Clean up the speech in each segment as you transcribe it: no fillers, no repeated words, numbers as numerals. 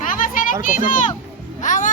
¡Vamos, selectivo! ¡Vamos!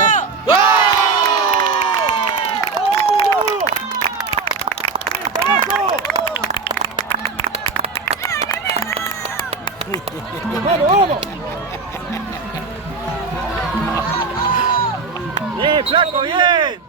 ¡Vamos, vamos! ¡Bien, flaco, bien!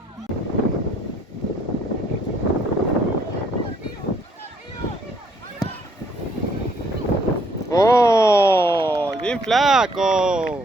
¡Oh! ¡Bien, flaco!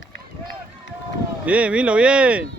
Bien, Milo, bien.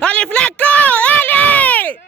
¡Dale, flaco! ¡Dale!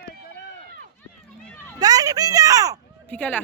¡Dale, Milo! Pícala.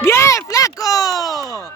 ¡Bien, flaco!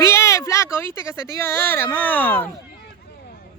¡Bien, flaco! ¿Viste que se te iba a dar, amor?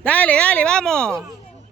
Dale, dale, vamos.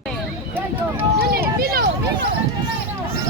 ¡Dale, Milo!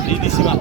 Lindísima.